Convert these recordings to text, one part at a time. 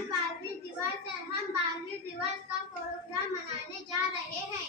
आज बालवीर दिवस है। हम बालवीर दिवस का प्रोग्राम मनाने जा रहे हैं।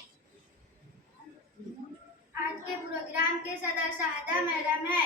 आज के प्रोग्राम के सदर शाहिदा मैडम है।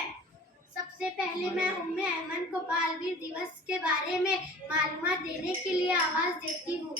सबसे पहले मैं उम्मे अहमद को बालवीर दिवस के बारे में मालूमात देने के लिए आवाज देती हूँ।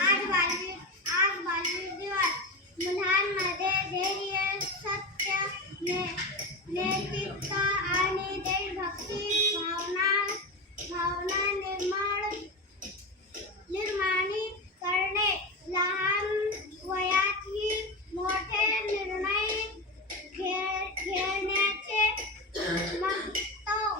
आज बालवीर दिवस मुलांमध्ये धैर्य, सत्य, नैतिकता आणि देशभक्ती भावना निर्माण करणे, लहान वयातही मोठे निर्णय घेण्याचे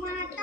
महत्त्व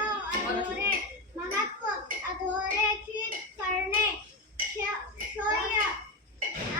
अधोरेखित करणे, शौर्य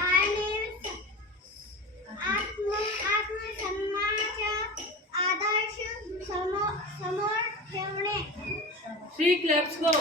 आणि आत्मसन्मानाचा आदर्श समोर ठेवणे। 3 claps go.